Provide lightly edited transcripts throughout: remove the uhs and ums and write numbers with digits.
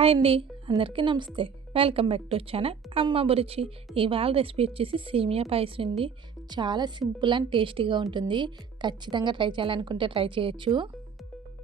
Hi అండి, అందరికీ నమస్తే. వెల్కమ్ బ్యాక్ టు ఛానల్ అమ్మ అభిరుచి. ఇవాళ రెసిపీ వచ్చేసి సేమియా పాయసం అండి. చాలా సింపుల్ అండ్ టేస్టీగా ఉంటుంది. ఖచ్చితంగా ట్రై చేయాలనుకుంటే ట్రై చేయొచ్చు.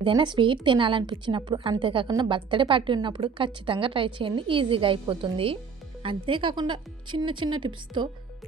ఏదైనా స్వీట్ తినాలనిపించినప్పుడు, అంతేకాకుండా బర్త్డే పార్టీ ఉన్నప్పుడు ఖచ్చితంగా ట్రై చేయండి. ఈజీగా అయిపోతుంది. అంతేకాకుండా చిన్న చిన్న టిప్స్తో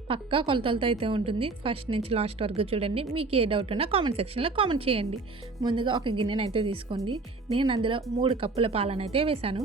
పక్కా కొలతలతో అయితే ఉంటుంది. ఫస్ట్ నుంచి లాస్ట్ వరకు చూడండి. మీకు ఏ డౌట్ ఉన్నా కామెంట్ సెక్షన్లో కామెంట్ చేయండి. ముందుగా ఒక గిన్నెను అయితే తీసుకోండి. నేను అందులో 3 కప్పుల పాలను అయితే వేశాను.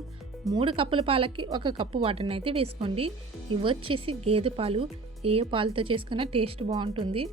3 కప్పుల పాలకి 1 కప్పు వాటర్ని అయితే వేసుకోండి. ఇవి వచ్చేసి గేదె పాలు. ఏ పాలతో చేసుకున్నా టేస్ట్ బాగుంటుంది.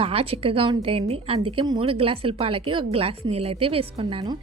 బాగా చిక్కగా ఉంటాయండి. అందుకే 3 గ్లాసుల పాలకి 1 గ్లాస్ నీళ్ళు అయితే వేసుకున్నాను.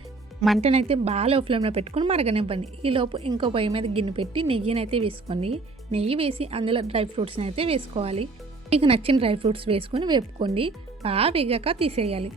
మంటనైతే బాగా లో ఫ్లేమ్లో పెట్టుకొని మరగనివ్వండి. ఈలోపు ఇంకో పొయ్యి మీద గిన్నె పెట్టి నెయ్యిని అయితే వేసుకోండి. నెయ్యి వేసి అందులో డ్రై ఫ్రూట్స్ని అయితే వేసుకోవాలి. మీకు నచ్చిన డ్రై ఫ్రూట్స్ వేసుకొని వేపుకోండి. బాగా వేగాక తీసేయాలి.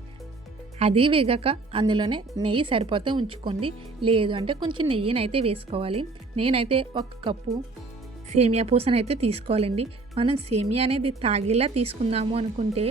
అది వేగాక అందులోనే నెయ్యి సరిపోతే ఉంచుకోండి. లేదు అంటే కొంచెం నెయ్యిని అయితే వేసుకోవాలి. నేనైతే 1 కప్పు సేమియా పూసను అయితే తీసుకోవాలండి. మనం సేమియా అనేది తాగేలా తీసుకుందాము అనుకుంటే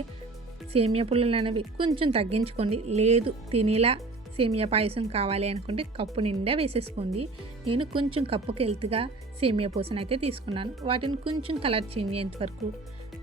సేమియా పుల్లలు అనేవి కొంచెం తగ్గించుకోండి. లేదు తినేలా సేమియా పాయసం కావాలి అనుకుంటే కప్పు నిండా వేసేసుకోండి. నేను కొంచెం కప్పుకి హెల్త్గా సేమియా పూసను అయితే తీసుకున్నాను. వాటిని కొంచెం కలర్ చేంజ్ అయ్యేంత వరకు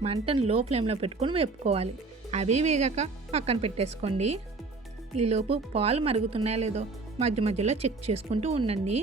మంటను లో ఫ్లేమ్లో పెట్టుకొని వేపుకోవాలి. అవి వేగాక పక్కన పెట్టేసుకోండి. ఈలోపు పాలు మరుగుతున్నాయో లేదో మధ్య మధ్యలో చెక్ చేసుకుంటూ ఉండండి.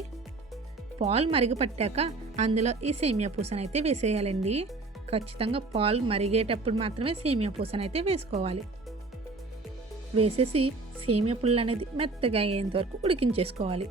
పాలు మరిగిపట్టాక అందులో ఈ సేమియా పూసను అయితే వేసేయాలండి. ఖచ్చితంగా పాలు మరిగేటప్పుడు మాత్రమే సేమియా పూసను అయితే వేసుకోవాలి. వేసేసి సేమియా పుల్ల అనేది మెత్తగా అయ్యేంత వరకు ఉడికించేసుకోవాలి.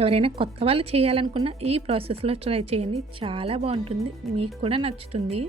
ఎవరైనా కొత్త వాళ్ళు చేయాలనుకున్న ఈ ప్రాసెస్లో ట్రై చేయండి. చాలా బాగుంటుంది, మీకు కూడా నచ్చుతుంది.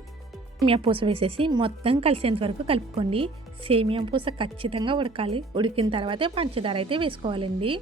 సేమియా పూస వేసేసి మొత్తం కలిసేంత వరకు కలుపుకోండి. సేమియా పూస ఖచ్చితంగా ఉడకాలి. ఉడికిన తర్వాతే పంచదార అయితే వేసుకోవాలండి.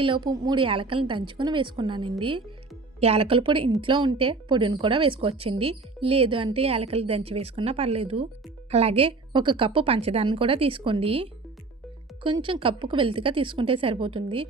ఈలోపు 3 యాలకలను దంచుకొని వేసుకున్నానండి. యాలకల పొడి ఇంట్లో ఉంటే పొడిని కూడా వేసుకోవచ్చండి. లేదు అంటే యాలకలు దంచి వేసుకున్నా పర్లేదు. అలాగే 1 కప్పు పంచదారను కూడా తీసుకోండి. కొంచెం కప్పుకు వెల్తిగా తీసుకుంటే సరిపోతుంది.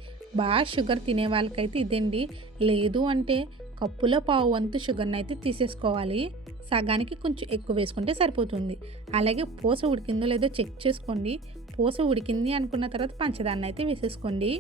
బాగా షుగర్ తినే వాళ్ళకైతే ఇదండి. లేదు అంటే కప్పులో పావు వంతు షుగర్ని అయితే తీసేసుకోవాలి. సగానికి కొంచెం ఎక్కువ వేసుకుంటే సరిపోతుంది. అలాగే పూస ఉడికిందో లేదో చెక్ చేసుకోండి. పూస ఉడికింది అనుకున్న తర్వాత పంచదారని అయితే వేసేసుకోండి.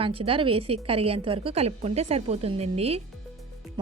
పంచదార వేసి కరిగేంత వరకు కలుపుకుంటే సరిపోతుందండి.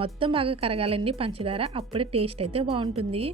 మొత్తం బాగా కరగాలండి పంచదార, అప్పుడే టేస్ట్ అయితే బాగుంటుంది.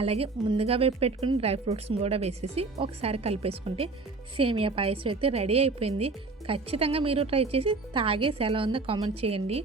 అలాగే ముందుగా వేపు పెట్టుకుని డ్రై ఫ్రూట్స్ని కూడా వేసేసి ఒకసారి కలిపేసుకుంటే సేమియా పాయసం అయితే రెడీ అయిపోయింది. ఖచ్చితంగా మీరు ట్రై చేసి తాగేసి ఎలా ఉందో కామెంట్ చేయండి.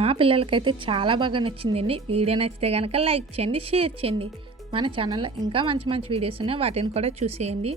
మా పిల్లలకైతే చాలా బాగా నచ్చిందండి. వీడియో నచ్చితే కనుక లైక్ చేయండి, షేర్ చేయండి. మన ఛానల్లో ఇంకా మంచి మంచి వీడియోస్ ఉన్నాయి, వాటిని కూడా చూసేయండి.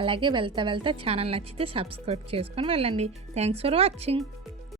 అలాగే వెళ్తా ఛానల్ నచ్చితే సబ్స్క్రైబ్ చేసుకొని వెళ్ళండి. Thanks for watching.